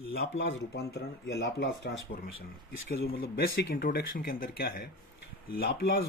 Laplace रूपांतरण या Laplace transformation, इसके जो मतलब बेसिक इंट्रोडक्शन के अंदर क्या है, लाप्लास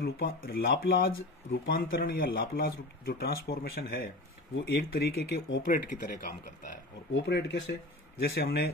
रूपांतरण या लाप्लास जो ट्रांसफॉर्मेशन है वो एक तरीके के ऑपरेट की तरह काम करता है। और ऑपरेट कैसे, जैसे हमने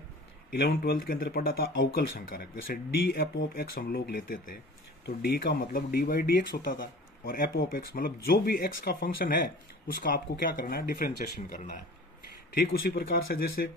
11th-12th के अंदर पढ़ा था अवकल संकारक, जैसे डी एफ ऑफ एक्स हम लोग लेते थे तो डी का मतलब डी बाई डी एक्स होता था, और एफ ऑफ एक्स मतलब जो भी एक्स का फंक्शन है उसका आपको क्या करना है, डिफरेंशिएशन करना है। ठीक उसी प्रकार से जैसे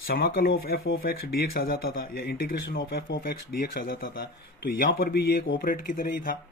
समाकल of f of x d x आ जाता था या integration of f of x d x आ जाता था, तो यहां पर भी ये एक ऑपरेट की तरह ही था।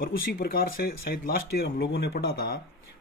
और उसी प्रकार से शायद लास्ट ईयर हम लोगों ने पढ़ा था,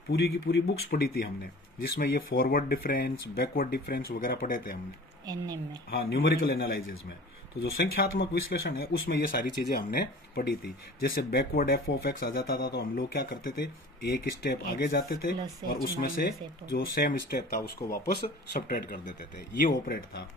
पूरी की पूरी बुक्स पढ़ी थी हमने, जिसमें ये फॉरवर्ड डिफरेंस बैकवर्ड डिफरेंस वगैरह पढ़े थे हमने एनएम में। हाँ, न्यूमेरिकल एनालिसिस में। तो जो संख्यात्मक विश्लेषण है उसमें ये सारी चीजें हमने पढ़ी थी। जैसे बैकवर्ड एफ ऑफ एक्स आ जाता था तो हम लोग क्या करते थे, एक स्टेप आगे जाते थे और उसमें से जो सेम स्टेप था उसको वापस सब्ट्रैक्ट कर देते थे, ये ऑपरेट था।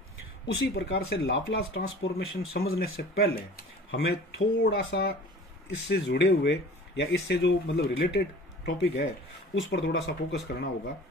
उसी प्रकार से लाप्लास ट्रांसफॉर्मेशन समझने से पहले हमें थोड़ा सा इससे जुड़े हुए या इससे जो मतलब रिलेटेड टॉपिक है उस पर थोड़ा सा फोकस करना होगा।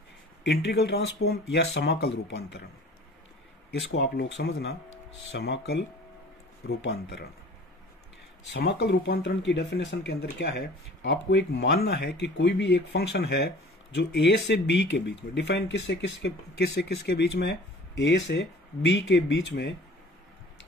इंटीग्रल ट्रांसफॉर्म या समाकल रूपांतरण, इसको आप लोग समझना। समाकल रूपांतरण, समाकल रूपांतरण की डेफिनेशन के अंदर क्या है, आपको एक मानना है कि कोई भी एक फंक्शन है जो ए से बी के बीच में, डिफाइन किससे बीच में है, ए से बी के बीच में,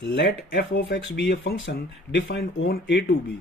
let f of x be a function defined on a to b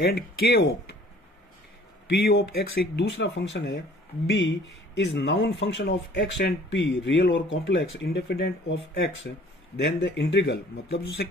and k of p of x एक दूसरा फंक्शन है, b is known function of x and p real और complex independent of x, then the integral, मतलब जैसे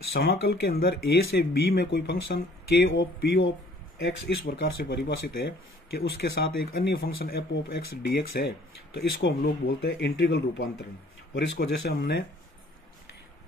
समाकल के अंदर ए से बी में कोई फंक्शन के ऑफ पी ऑफ एक्स इस प्रकार से परिभाषित है कि उसके साथ एक अन्य function F of x d x है, तो इसको हम लोग बोलते हैं इंटीग्रल रूपांतरण। और इसको जैसे हमने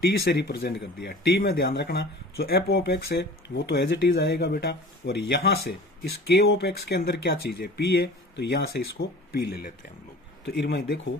टी से रिप्रेजेंट कर दिया, टी में ध्यान रखना जो एफ ऑफ एक्स है वो तो एज इट इज आएगा बेटा, और यहां से इस के ऑफ एक्स के अंदर क्या चीज है, पी है, तो यहां से इसको पी ले लेते हैं हम लोग। तो इनमें देखो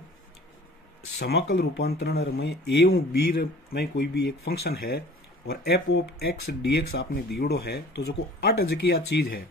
समाकल रूपांतरण में ए और बी में कोई भी एक फंक्शन है और F of x d x आपने दियोड़ो है, तो जो को अट जकिया चीज है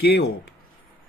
के ऑफ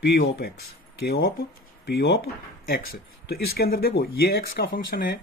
पी ऑफ एक्स, के ऑफ पी ऑफ एक्स, तो इसके अंदर देखो ये एक्स का फंक्शन है,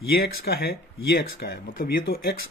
ये एक्स का है, ये एक्स का है, मतलब ये तो एक्स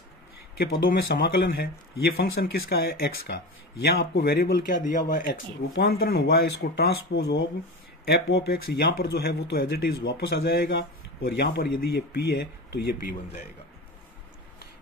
के पदों में समाकलन है, ये फंक्शन किसका है, एक्स का। यहाँ आपको वेरिएबल क्या दिया हुआ है, एक्स, रूपांतरण हुआ है इसको transpose of f of x, यहाँ पर जो है वो तो एज इट इज वापस आ जाएगा, और यहां पर यदि ये पी है तो ये पी बन जाएगा।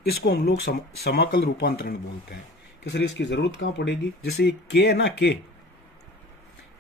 इसको हम लोग समाकल रूपांतरण बोलते हैं। कि सर इसकी जरूरत कहां पड़ेगी, जैसे ये के है ना,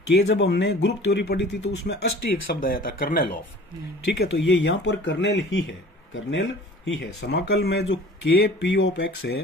के जब हमने ग्रुप थ्योरी पढ़ी थी तो उसमें अष्टी एक शब्द आया था, कर्नेल ऑफ, ठीक है, तो ये यहां पर कर्नेल ही है, कर्नेल ही है। समाकल में जो के पी ऑफ एक्स है,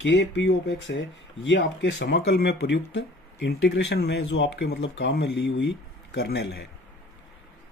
के पी ऑफ एक्स है, ये आपके समाकल में प्रयुक्त इंटीग्रेशन में जो आपके मतलब काम में ली हुई कर्नेल है,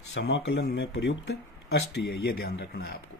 समाकलन में प्रयुक्त अष्टी है, ये ध्यान रखना है आपको।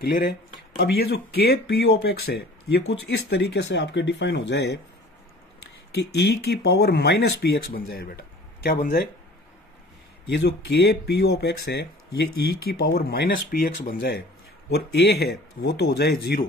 क्लियर है। अब ये जो के पी ऑफ एक्स है ये कुछ इस तरीके से आपके डिफाइन हो जाए कि e की पावर माइनस पी एक्स बन जाए बेटा, क्या बन जाए, ये जो के पी ऑफ एक्स है ये e की पावर माइनस पी एक्स बन जाए, और a है वो तो हो जाए 0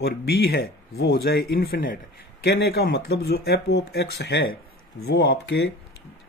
और b है वो हो जाए इन्फिनेट। कहने का मतलब जो एफ ऑफ एक्स है वो आपके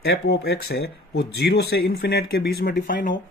एफ ऑफ एक्स है वो 0 से इन्फिनेट के बीच में डिफाइन हो,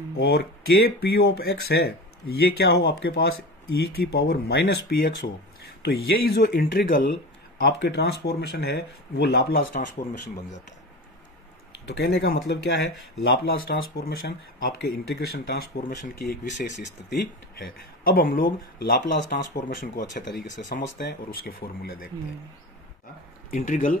और के पी ऑफ एक्स है ये क्या हो, आपके पास e की पावर माइनस पी एक्स हो, तो यही जो इंटीग्रल आपके ट्रांसफॉर्मेशन है वो लाप्लास ट्रांसफॉर्मेशन बन जाता है। तो कहने का मतलब क्या है, लाप्लास ट्रांसफॉर्मेशन आपके इंटीग्रेशन ट्रांसफॉर्मेशन की एक विशेष स्थिति है। अब हम लोग लाप्लास ट्रांसफॉर्मेशन को अच्छे तरीके से समझते हैं और उसके फॉर्मूले देखते हैं। इंटीग्रल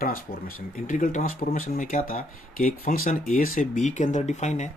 ट्रांसफॉर्मेशन, इंटीग्रल ट्रांसफॉर्मेशन में क्या था कि एक फंक्शन ए से बी के अंदर डिफाइन है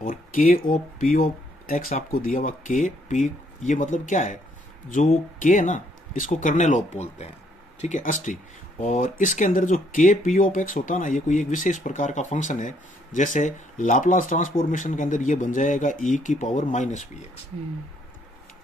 और के ऑफ पी ऑफ एक्स आपको दिया हुआ, के पी, ये मतलब क्या है, जो के है ना इसको कर्नेल ऑफ बोलते हैं, ठीक है, अष्टी, और इसके अंदर जो के पी ऑफ एक्स होता है ना ये कोई एक विशेष प्रकार का फंक्शन है। जैसे लाप्लास ट्रांसफॉर्मेशन के अंदर ये बन जाएगा e की पावर माइनस पी एक्स,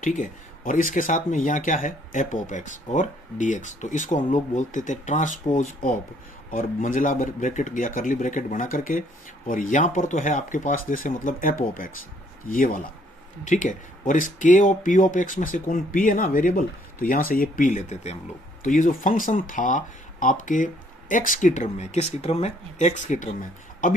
ठीक है, और इसके साथ में यहाँ क्या है, एफ ऑफ एक्स और डी एक्स, तो इसको हम लोग बोलते थे ट्रांसपोज ऑफ, और मंजिला ब्रैकेट या करली ब्रैकेट बना करके, और यहाँ पर तो है आपके पास जैसे मतलब एफ ऑफ एक्स ये वाला, ठीक है, और इस के और पी ऑफ एक्स में से कौन पी है ना वेरिएबल, तो यहां से ये पी लेते थे हम लोग। तो ये जो फंक्शन था आपके एक्स की टर्म में, किसकी टर्म में, एक्स की टर्म में, अब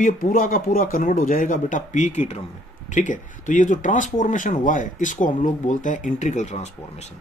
ये पूरा का पूरा कन्वर्ट हो जाएगा बेटा पी की टर्म में, ठीक है। तो ये जो ट्रांसफॉर्मेशन हुआ है इसको हम लोग बोलते हैं इंटीग्रल ट्रांसफॉर्मेशन।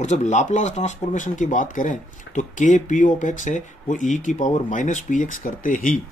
और जब लाप्लास ट्रांसफॉर्मेशन की बात करें तो के पी ऑफ एक्स है वो ई की पावर माइनस पी एक्स करते ही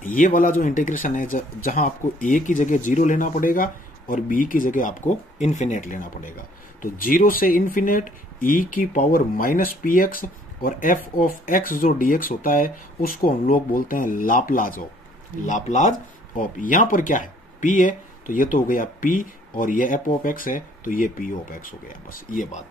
ये वाला जो इंटीग्रेशन है जहां आपको ए की जगह 0 लेना पड़ेगा और बी की जगह आपको इन्फिनेट लेना पड़ेगा। तो 0 से इन्फिनेट ई की पावर माइनस पी एक्स और एफ ऑफ एक्स जो डीएक्स होता है उसको हम लोग बोलते हैं लाप्लास ऑफ। यहां पर क्या है, पी है तो ये तो हो गया पी, और ये एफ ऑफ एक्स है तो ये पी ऑफ एक्स हो गया। बस ये बात,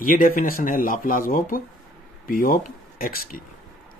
ये डेफिनेशन है Laplace of p of x की।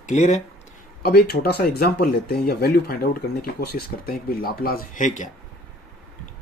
क्लियर है। अब एक छोटा सा एग्जांपल लेते हैं या वैल्यू फाइंड आउट करने की कोशिश करते हैं कि भाई लाप्लास है क्या।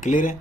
क्लियर है।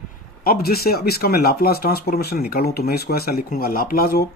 अब इसका मैं लाप्लास ट्रांसफॉर्मेशन निकालूं तो मैं इसको ऐसा लिखूंगा लाप्लास ऑफ,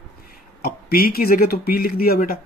अब p की जगह तो p लिख दिया बेटा,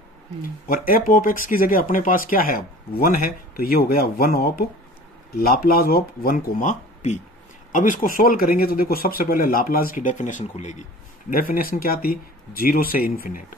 और f ऑफ x की जगह अपने पास क्या है अब 1 है तो ये हो गया 1 ऑफ लाप्लास ऑफ 1 p। अब इसको सोल्व करेंगे तो देखो सबसे पहले लाप्लास की डेफिनेशन खुलेगी। डेफिनेशन क्या थी, 0 से इन्फिनेट,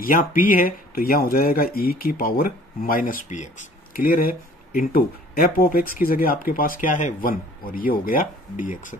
यहां p है तो यहां हो जाएगा e की power minus P x. Clear है। इंटू एफ ऑफ एक्स की जगह आपके पास क्या है 1 और ये हो गया dx।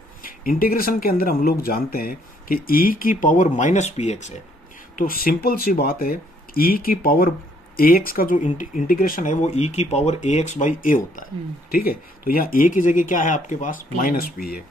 इंटीग्रेशन के अंदर हम लोग जानते हैं कि e की पावर माइनस पी एक्स है, तो सिंपल सी बात है e की पावर ax का जो इंटीग्रेशन है वो e की पावर ax बाई a होता है। ठीक है। तो यहाँ a की जगह क्या है आपके पास माइनस पी है,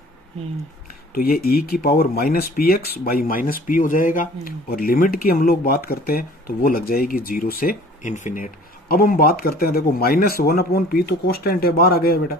तो ये e की power minus P x by minus P हो जाएगा। और लिमिट की हम लोग बात करते हैं तो वो लग जाएगी 0 से इन्फिनेट। अब हम बात करते हैं, देखो माइनस 1 अपॉन पी तो कॉन्स्टेंट है, बाहर आ गया बेटा,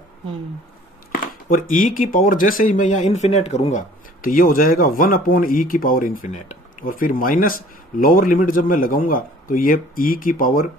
और e की पावर जैसे ही मैं यहाँ इन्फिनेट करूंगा तो ये हो जाएगा 1 अपॉन ई की पावर इन्फिनेट, और फिर माइनस लोअर लिमिट जब मैं लगाऊंगा तो ये e की पावर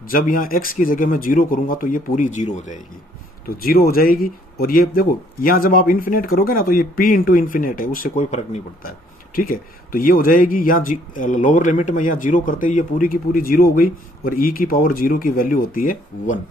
जब यहाँ x की जगह मैं 0 करूंगा तो ये पूरी 0 हो जाएगी, तो 0 हो जाएगी। और ये देखो यहाँ जब आप इन्फिनेट करोगे ना तो ये p इंटू इन्फिनेट है, उससे कोई फर्क नहीं पड़ता है। ठीक है। तो ये हो जाएगी यहाँ लोअर लिमिट में यहाँ 0 करते ही ये पूरी की पूरी 0 हो गई, और e की पावर 0 की वैल्यू होती है 1।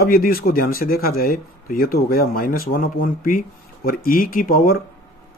अब यदि इसको ध्यान से देखा जाए तो ये तो हो गया माइनस 1 अपॉन पी, और e की पावर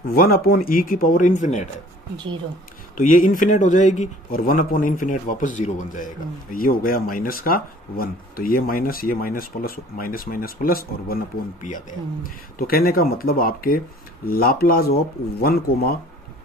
1 अपॉन ई की पावर इन्फिनेट है 0, तो ये इन्फिनेट हो जाएगी और 1 अपॉन इन्फिनेट वापस 0 बन जाएगा। तो ये हो गया माइनस का 1, तो ये minus plus minus minus plus और 1 अपॉन पी आ गया। तो कहने का मतलब आपके लाप्लास ऑफ 1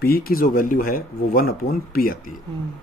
p की जो वैल्यू है वो 1 अपॉन पी आती है।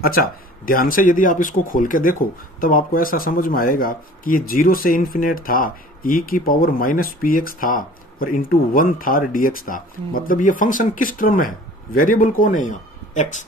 अच्छा, ध्यान से यदि आप इसको खोल के देखो तब आपको ऐसा समझ में आएगा कि ये 0 से इन्फिनेट था, e की पावर माइनस पी एक्स था और इंटू 1 था dx था। मतलब ये फंक्शन किस टर्म में है, वेरिएबल कौन है यहाँ x,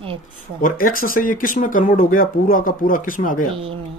और x से ये किस में कन्वर्ट हो गया, पूरा का पूरा किस में आ गया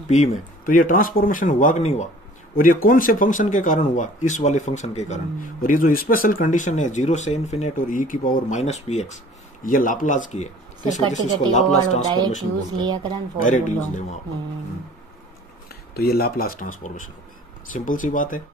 p में। तो ये ट्रांसफॉर्मेशन हुआ कि नहीं हुआ, और ये कौन से फंक्शन के कारण हुआ, इस वाले फंक्शन के कारण। और ये जो स्पेशल कंडीशन है 0 से इन्फिनेट और e की पावर माइनस पी एक्स, ये लाप्लास की है, इस वजह से इसको लाप्लास ट्रांसफॉर्मेशन बोलते हैं, डायरेक्ट यूज ले वहां पर। तो ये लाप्लास ट्रांसफॉर्मेशन हो गया, सिंपल सी बात है।